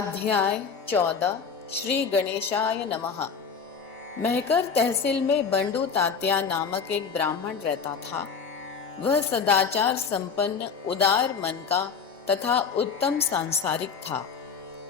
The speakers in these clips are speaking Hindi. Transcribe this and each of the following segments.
अध्याय 14 श्री गणेशाय नमः। महकर तहसील में बंडू तात्या नामक एक ब्राह्मण रहता था। वह सदाचार संपन्न, उदार मन का तथा उत्तम सांसारिक था।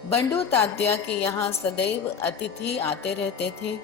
बंडू तात्या के यहाँ सदैव अतिथि आते रहते थे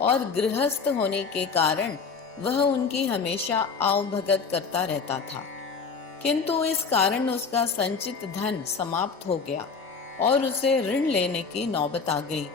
और गृहस्थ होने के कारण वह उनकी हमेशा आवभगत करता रहता था। किंतु इस कारण उसका संचित धन समाप्त हो गया और उसे ऋण लेने की नौबत आ गई।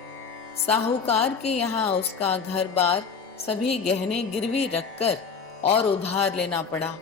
साहूकार के यहाँ उसका घर बार सभी गहने गिरवी रखकर और उधार लेना पड़ा।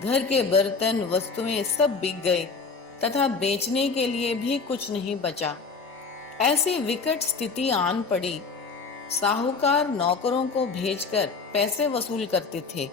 घर के बर्तन वस्तुएं सब बिक गए तथा बेचने के लिए भी कुछ नहीं बचा। ऐसी विकट स्थिति आन पड़ी। साहूकार नौकरों को भेजकर पैसे वसूल करते थे।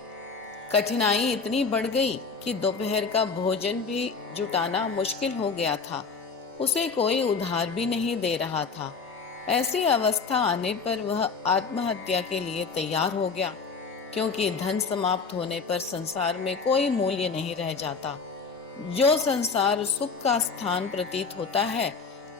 कठिनाई इतनी बढ़ गई कि दोपहर का भोजन भी जुटाना मुश्किल हो गया था। उसे कोई उधार भी नहीं दे रहा था। ऐसी अवस्था आने पर वह आत्महत्या के लिए तैयार हो गया, क्योंकि धन समाप्त होने पर संसार में कोई मूल्य नहीं रह जाता। जो संसार सुख का स्थान प्रतीत होता है,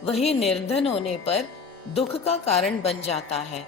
वही निर्धन होने पर दुख का कारण बन जाता है।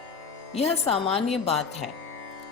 यह सामान्य बात है।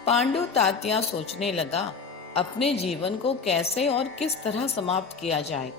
पांडु तात्या सोचने लगा, अपने जीवन को कैसे और किस तरह समाप्त किया जाए।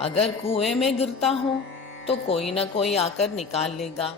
अगर कुएं में गिरता हूं तो कोई न कोई आकर निकाल लेगा।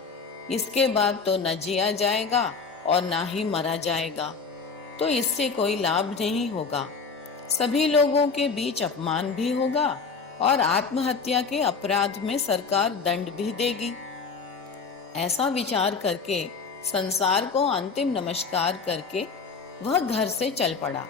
इसके बाद तो न जिया जाएगा और ना ही मरा जाएगा, तो इससे कोई लाभ नहीं होगा। सभी लोगों के बीच अपमान भी होगा और आत्महत्या के अपराध में सरकार दंड भी देगी। ऐसा विचार करके संसार को अंतिम नमस्कार करके वह घर से चल पड़ा।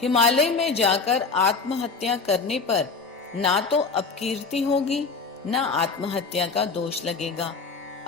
हिमालय में जाकर आत्महत्या करने पर ना तो अपकीर्ति होगी, ना आत्महत्या का दोष लगेगा।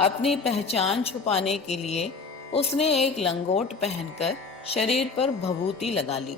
अपनी पहचान छुपाने के लिए उसने एक लंगोट पहनकर शरीर पर भभूति लगा ली।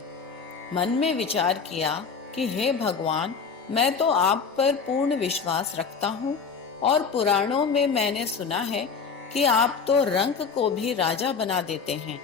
मन में विचार किया कि हे भगवान, मैं तो आप पर पूर्ण विश्वास रखता हूँ और पुराणों में मैंने सुना है कि आप तो रंक को भी राजा बना देते हैं,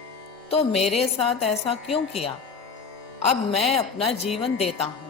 तो मेरे साथ ऐसा क्यों किया? अब मैं अपना जीवन देता हूँ।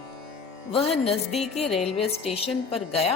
वह नजदीकी रेलवे स्टेशन पर गया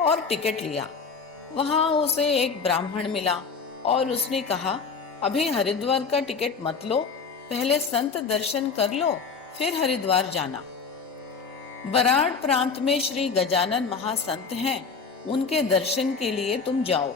और टिकट लिया। वहां उसे एक ब्राह्मण मिला और उसने कहा, अभी हरिद्वार का टिकट मत लो, पहले संत दर्शन कर लो, फिर हरिद्वार जाना। बराड़ प्रांत में श्री गजानन महासंत हैं, उनके दर्शन के लिए तुम जाओ।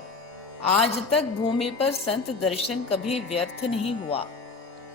आज तक भूमि पर संत दर्शन कभी व्यर्थ नहीं हुआ।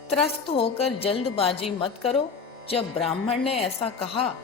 त्रस्त होकर जल्दबाजी मत करो। जब ब्राह्मण ने ऐसा कहा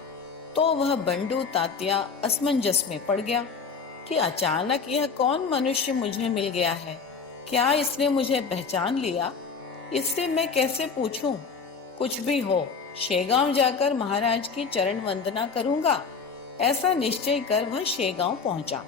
तो वह बंडू तात्या असमंजस में पड़ गया कि अचानक यह कौन मनुष्य मुझे मिल गया है। क्या इसने मुझे पहचान लिया? इससे मैं कैसे पूछूं? कुछ भी हो, शेगांव जाकर महाराज की चरण वंदना करूंगा। ऐसा निश्चय कर वह शेगांव पहुंचा।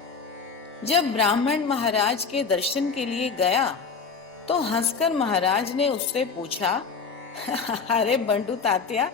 जब ब्राह्मण महाराज के दर्शन के लिए गया तो हंसकर महाराज ने उससे पूछा, अरे बंडू तात्या,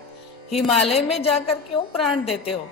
हिमालय में जाकर क्यों प्राण देते हो?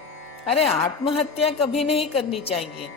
अरे आत्महत्या कभी नहीं करनी चाहिए,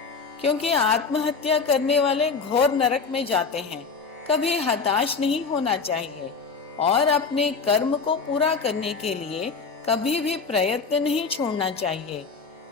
क्योंकि आत्महत्या करने वाले घोर नरक में जाते हैं। कभी हताश नहीं होना चाहिए और अपने कर्म को पूरा करने के लिए कभी भी प्रयत्न नहीं छोड़ना चाहिए।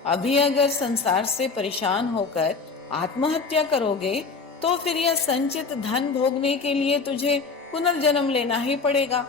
अभी अगर संसार से परेशान होकर आत्महत्या करोगे तो फिर यह संचित धन भोगने के लिए तुझे पुनर्जन्म लेना ही पड़ेगा।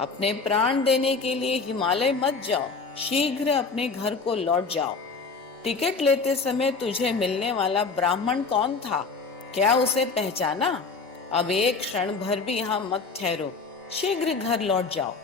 अपने प्राण देने के लिए हिमालय मत जाओ, शीघ्र अपने घर को लौट जाओ। टिकट लेते समय तुझे मिलने वाला ब्राह्मण कौन था? क्या उसे पहचाना? अब एक क्षण भर भी यहाँ मत ठहरो, शीघ्र घर लौट जाओ।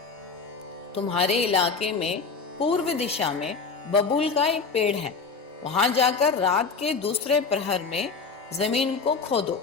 तुम्हारे इलाके में पूर्व दिशा में बबूल का एक पेड़ है, वहां जाकर रात के दूसरे प्रहर में जमीन को खोदो।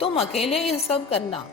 तुम अकेले यह सब करना।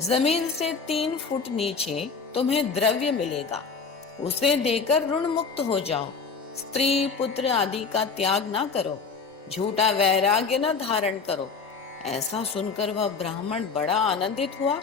जमीन से 3 फुट नीचे तुम्हें द्रव्य मिलेगा, उसे देकर ऋण मुक्त हो जाओ। स्त्री पुत्र आदि का त्याग ना करो, झूठा वैराग्य न धारण करो। ऐसा सुनकर वह ब्राह्मण बड़ा आनंदित हुआ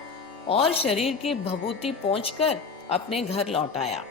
और शरीर की भभूति पोंछकर अपने घर लौट आया।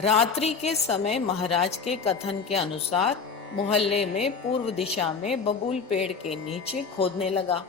रात्रि के समय महाराज के कथन के अनुसार मोहल्ले में पूर्व दिशा में बबूल पेड़ के नीचे खोदने लगा।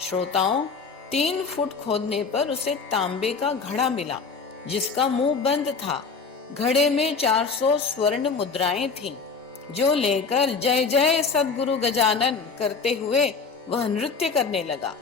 श्रोताओं, 3 फुट खोदने पर उसे तांबे का घड़ा मिला, जिसका मुंह बंद था। घड़े में 400 स्वर्ण मुद्राएं थीं। जो लेकर जय जय सद्गुरु गजानन करते हुए वह नृत्य करने लगा।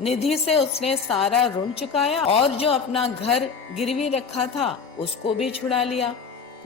निधि से उसने सारा ऋण चुकाया और जो अपना घर गिरवी रखा था उसको भी छुड़ा लिया।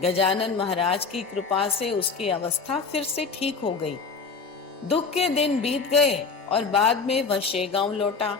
गजानन महाराज की कृपा से उसकी अवस्था फिर से ठीक हो गई। दुख के दिन बीत गए और बाद में वह शेगांव लौटा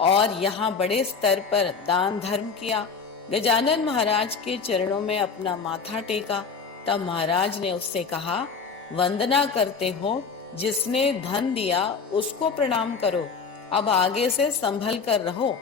और यहाँ बड़े स्तर पर दान धर्म किया। गजानन महाराज के चरणों में अपना माथा टेका। तब महाराज ने उससे कहा, वंदना करते हो, जिसने धन दिया उसको प्रणाम करो। अब आगे से संभल कर रहो।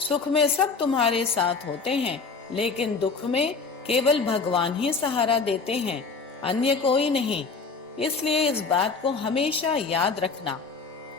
सुख में सब तुम्हारे साथ होते हैं, लेकिन दुख में केवल भगवान ही सहारा देते हैं, अन्य कोई नहीं। इसलिए इस बात को हमेशा याद रखना।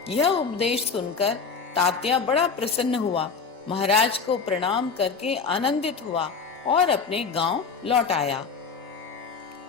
यह उपदेश सुनकर तात्या बड़ा प्रसन्न हुआ, महाराज को प्रणाम करके आनंदित हुआ और अपने गांव लौट आया।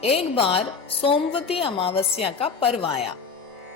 एक बार सोमवती अमावस्या का पर्व आया।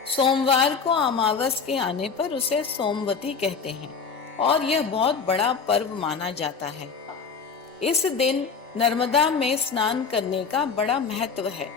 सोमवार को अमावस के आने पर उसे सोमवती कहते हैं और यह बहुत बड़ा पर्व माना जाता है। इस दिन नर्मदा में स्नान करने का बड़ा महत्व है।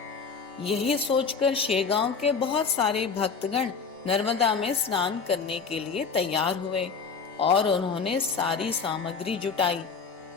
यही सोचकर शेगांव के बहुत सारे भक्तगण नर्मदा में स्नान करने के लिए तैयार हुए और उन्होंने सारी सामग्री जुटाई,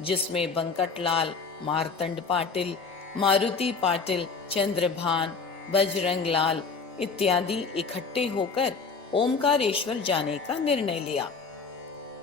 जिसमें बंकटलाल, मार्तंड पाटिल, मारुति पाटिल, चंद्रभान, बजरंग लाल इत्यादि इकट्ठे होकर ओमकारेश्वर जाने का निर्णय लिया।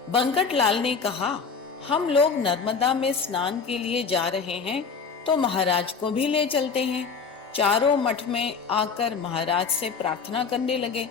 बंकटलाल ने कहा, हम लोग नर्मदा में स्नान के लिए जा रहे हैं तो महाराज को भी ले चलते हैं। चारों मठ में आकर महाराज से प्रार्थना करने लगे,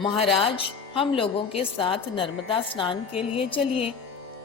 महाराज, हम लोगों के साथ नर्मदा स्नान के लिए चलिए।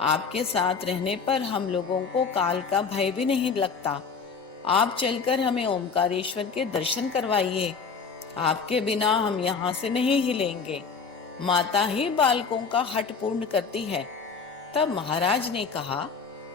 आपके साथ रहने पर हम लोगों को काल का भय भी नहीं लगता। आप चलकर हमें ओमकारेश्वर के दर्शन करवाइए। आपके बिना हम यहाँ से नहीं हिलेंगे। माता ही बालकों का हठ पूर्ण करती है। तब महाराज ने कहा,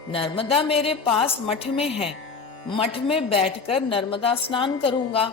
नर्मदा मेरे पास मठ में है, मठ में बैठकर नर्मदा स्नान करूंगा,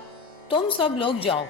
तुम सब लोग जाओ।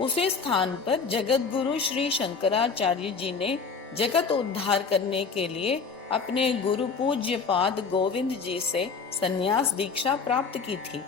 उसी स्थान पर जगत गुरु श्री शंकराचार्य जी ने जगत उद्धार करने के लिए अपने गुरु पूज्य पाद गोविंद जी से संन्यास दीक्षा प्राप्त की थी।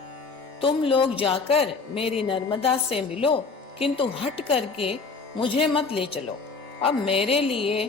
तुम लोग जाकर मेरी नर्मदा से मिलो, किंतु हट करके मुझे मत ले चलो। अब मेरे लिए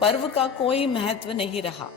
पर्व का कोई महत्व नहीं रहा।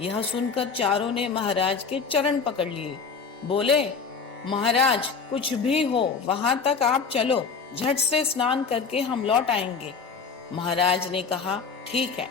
यह सुनकर चारों ने महाराज के चरण पकड़ लिए। बोले, महाराज, कुछ भी हो वहां तक आप चलो, झट से स्नान करके हम लौट आएंगे। महाराज ने कहा, ठीक है,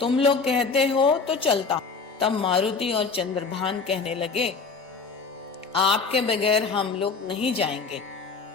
तुम लोग कहते हो तो चलता। तब मारुति और चंद्रभान कहने लगे, आपके बगैर हम लोग नहीं जाएंगे।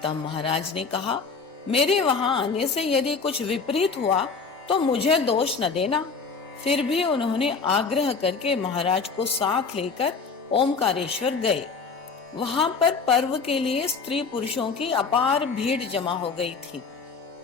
तब महाराज ने कहा, मेरे वहां आने से यदि कुछ विपरीत हुआ तो मुझे दोष न देना। फिर भी उन्होंने आग्रह करके महाराज को साथ लेकर ओमकारेश्वर गए। वहां पर पर्व के लिए स्त्री पुरुषों की अपार भीड़ जमा हो गई थी।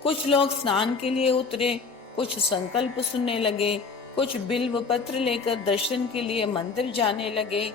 कुछ लोग स्नान के लिए उतरे, कुछ संकल्प सुनने लगे, कुछ बिल्व पत्र लेकर दर्शन के लिए मंदिर जाने लगे,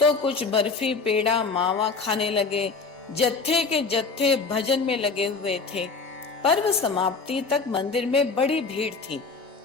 तो कुछ बर्फी, पेड़ा, मावा खाने लगे। जत्थे के जत्थे भजन में लगे हुए थे। पर्व समाप्ति तक मंदिर में बड़ी भीड़ थी।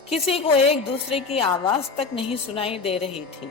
किसी को एक दूसरे की आवाज तक नहीं सुनाई दे रही थी।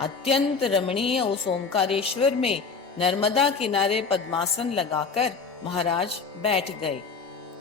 अत्यंत रमणीय उस ओमकारेश्वर में नर्मदा किनारे पद्मासन लगाकर महाराज बैठ गए।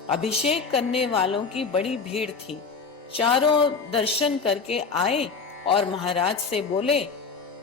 अभिषेक करने वालों की बड़ी भीड़ थी। चारों दर्शन करके आए और महाराज से बोले,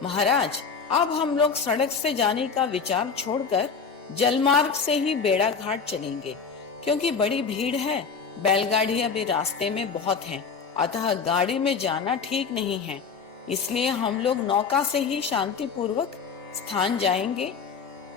महाराज, अब हम लोग सड़क से जाने का विचार छोड़कर जलमार्ग से ही बेड़ा घाट चलेंगे, क्योंकि बड़ी भीड़ है। बैलगाड़ियां भी रास्ते में बहुत हैं, अतः गाड़ी में जाना ठीक नहीं है। इसलिए हम लोग नौका से ही शांति पूर्वक स्थान जाएंगे।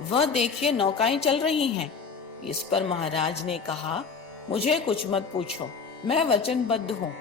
वह देखिए, नौकाएं चल रही हैं। इस पर महाराज ने कहा, मुझे कुछ मत पूछो, मैं वचनबद्ध हूँ।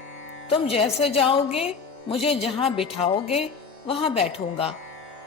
तुम जैसे जाओगे, मुझे जहाँ बिठाओगे वहाँ बैठूंगा।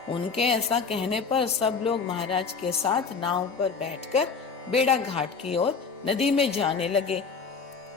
उनके ऐसा कहने पर सब लोग महाराज के साथ नाव पर बैठकर बेड़ा घाट की ओर नदी में जाने लगे।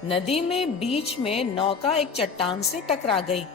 नदी में बीच में नौका एक चट्टान से टकरा गई,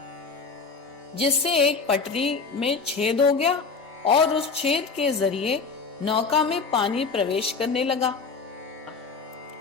जिससे एक पटरी में छेद हो गया और उस छेद के जरिए नौका में पानी प्रवेश करने लगा।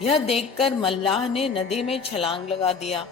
यह देखकर मल्लाह ने नदी में छलांग लगा दिया,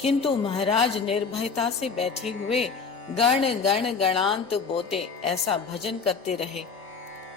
किंतु महाराज निर्भयता से बैठे हुए गण गण गणांत बोते ऐसा भजन करते रहे।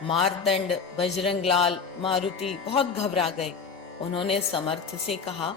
मारदंड, बजरंगलाल, मारुति बहुत घबरा गए। उन्होंने समर्थ से कहा,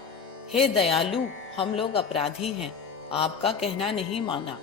हे दयालु, हम लोग अपराधी हैं, आपका कहना नहीं माना,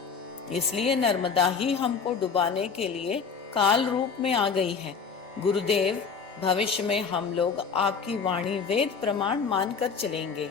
इसलिए नर्मदा ही हमको डुबाने के लिए काल रूप में आ गई है। गुरुदेव, भविष्य में हम लोग आपकी वाणी वेद प्रमाण मानकर चलेंगे।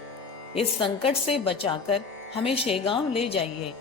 इस संकट से बचाकर हमें शेगांव ले जाइए।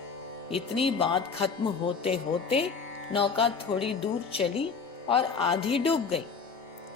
इतनी बात खत्म होते होते नौका थोड़ी दूर चली और आधी डूब गई।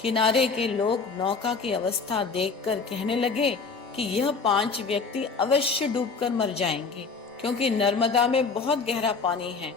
किनारे के लोग नौका की अवस्था देखकर कहने लगे कि यह 5 व्यक्ति अवश्य डूबकर मर जाएंगे, क्योंकि नर्मदा में बहुत गहरा पानी है।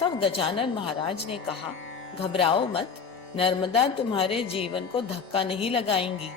तब गजानन महाराज ने कहा, घबराओ मत, नर्मदा तुम्हारे जीवन को धक्का नहीं लगाएंगी।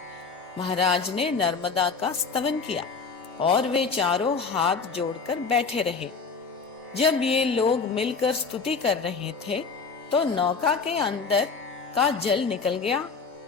महाराज ने नर्मदा का स्तवन किया और वे चारों हाथ जोड़कर बैठे रहे। जब ये लोग मिलकर स्तुति कर रहे थे तो नौका के अंदर का जल निकल गया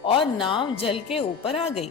और नाव जल के ऊपर आ गई।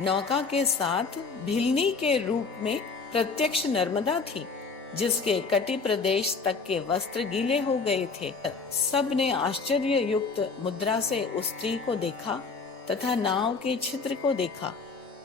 नौका के साथ भिलनी के रूप में प्रत्यक्ष नर्मदा थी, जिसके कटी प्रदेश तक के वस्त्र गीले हो गए थे। सब ने आश्चर्य युक्त मुद्रा से उस स्त्री को देखा तथा नाव के छिद्र को देखा।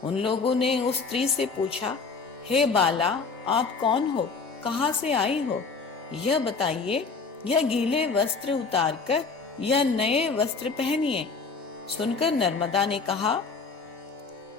उन लोगों ने उस स्त्री से पूछा, हे बाला, आप कौन हो, कहाँ से आई हो, यह बताइए। यह गीले वस्त्र उतारकर यह नए वस्त्र पहनिए। सुनकर नर्मदा ने कहा,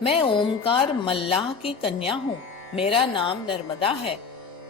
मैं ओमकार मल्लाह की कन्या हूँ, मेरा नाम नर्मदा है।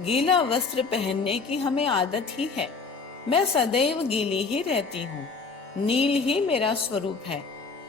गीला वस्त्र पहनने की हमें आदत ही है। मैं सदैव गीली ही रहती हूँ, नील ही मेरा स्वरूप है।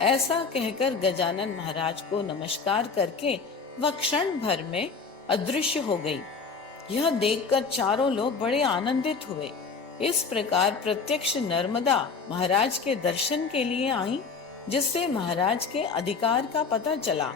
ऐसा कहकर गजानन महाराज को नमस्कार करके वह क्षण भर में अदृश्य हो गई। यह देखकर चारों लोग बड़े आनंदित हुए। इस प्रकार प्रत्यक्ष नर्मदा महाराज के दर्शन के लिए आई, जिससे महाराज के अधिकार का पता चला।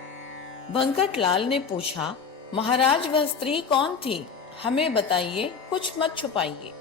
बंकटलाल ने पूछा, महाराज वह स्त्री कौन थी, हमें बताइए, कुछ मत छुपाइए।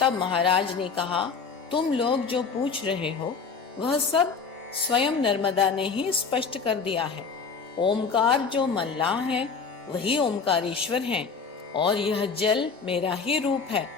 तब महाराज ने कहा, तुम लोग जो पूछ रहे हो वह सब स्वयं नर्मदा ने ही स्पष्ट कर दिया है। ओमकार जो मल्लाह है वही ओमकारेश्वर हैं, और यह जल मेरा ही रूप है।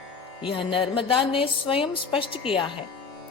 यह नर्मदा ने स्वयं स्पष्ट किया है,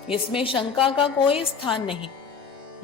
इसमें शंका का कोई स्थान नहीं।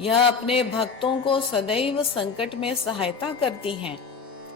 यह अपने भक्तों को सदैव संकट में सहायता करती हैं,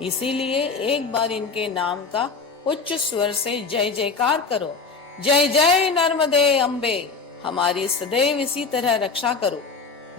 इसीलिए एक बार इनके नाम का उच्च स्वर से जय जयकार करो, जय जय नर्मदे अम्बे, हमारी सदैव इसी तरह रक्षा करो।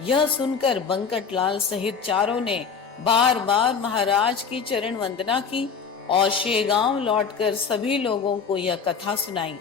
यह सुनकर बंकटलाल सहित चारों ने बार बार महाराज की चरण वंदना की और शेगांव लौटकर सभी लोगों को यह कथा सुनाई।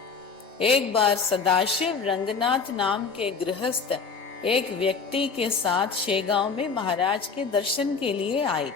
एक बार सदाशिव रंगनाथ नाम के गृहस्थ एक व्यक्ति के साथ शेगांव में महाराज के दर्शन के लिए आए।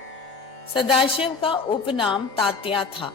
सदाशिव का उपनाम तात्या था।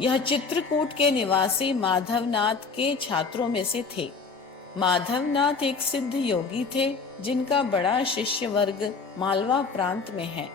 यह चित्रकूट के निवासी माधवनाथ के छात्रों में से थे। माधवनाथ एक सिद्ध योगी थे, जिनका बड़ा शिष्य वर्ग मालवा प्रांत में है।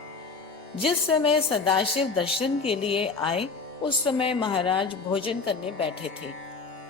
जिस समय सदाशिव दर्शन के लिए आए, उस समय महाराज भोजन करने बैठे थे।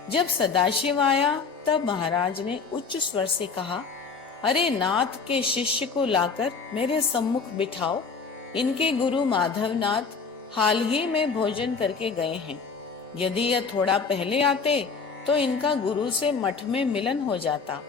जब सदाशिव आया तब महाराज ने उच्च स्वर से कहा, अरे नाथ के शिष्य को लाकर मेरे सम्मुख बिठाओ। इनके गुरु माधवनाथ हाल ही में भोजन करके गए हैं। यदि यह थोड़ा पहले आते तो इनका गुरु से मठ में मिलन हो जाता।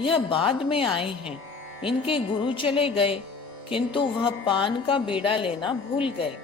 यह बाद में आए हैं, इनके गुरु चले गए, किंतु वह पान का बीड़ा लेना भूल गए।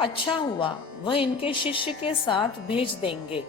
अच्छा हुआ, वह इनके शिष्य के साथ भेज देंगे।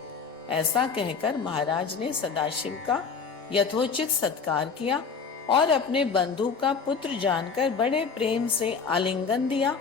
ऐसा कहकर महाराज ने सदाशिव का यथोचित सत्कार किया और अपने बंधु का पुत्र जानकर बड़े प्रेम से आलिंगन दिया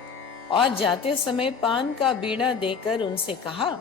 और जाते समय पान का बीड़ा देकर उनसे कहा,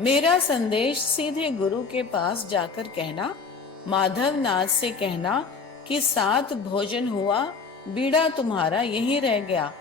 मेरा संदेश सीधे गुरु के पास जाकर कहना, माधवनाथ से कहना कि साथ भोजन हुआ, बीड़ा तुम्हारा यहीं रह गया,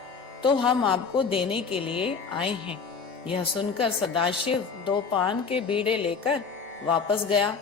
तो हम आपको देने के लिए आए हैं। यह सुनकर सदाशिव 2 पान के बीड़े लेकर वापस गया।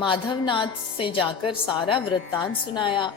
माधवनाथ से जाकर सारा वृत्तांत सुनाया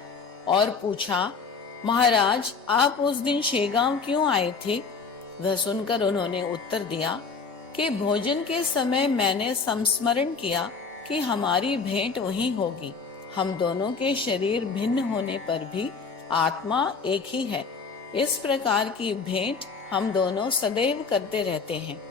और पूछा, महाराज आप उस दिन शेगांव क्यों आए थे? वह सुनकर उन्होंने उत्तर दिया कि भोजन के समय मैंने संस्मरण किया कि हमारी भेंट वहीं होगी। हम दोनों के शरीर भिन्न होने पर भी आत्मा एक ही है। इस प्रकार की भेंट हम दोनों सदैव करते रहते हैं।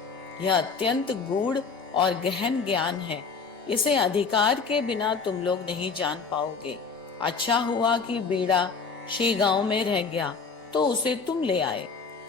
यह अत्यंत गूढ़ और गहन ज्ञान है। इसे अधिकार के बिना तुम लोग नहीं जान पाओगे। अच्छा हुआ कि बीड़ा श्री गांव में रह गया तो उसे तुम ले आए।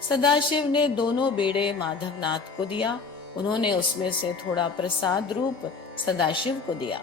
सदाशिव ने दोनों बीड़े माधवनाथ को दिया। उन्होंने उसमें से थोड़ा प्रसाद रूप सदाशिव को दिया।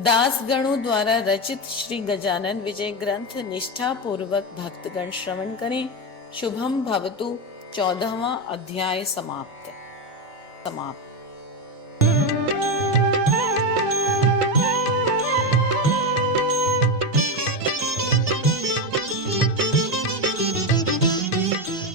दास गणों द्वारा रचित श्री गजानन विजय ग्रंथ निष्ठा पूर्वक भक्तगण श्रवण करें। शुभम भवतु। 14वां अध्याय समाप्त।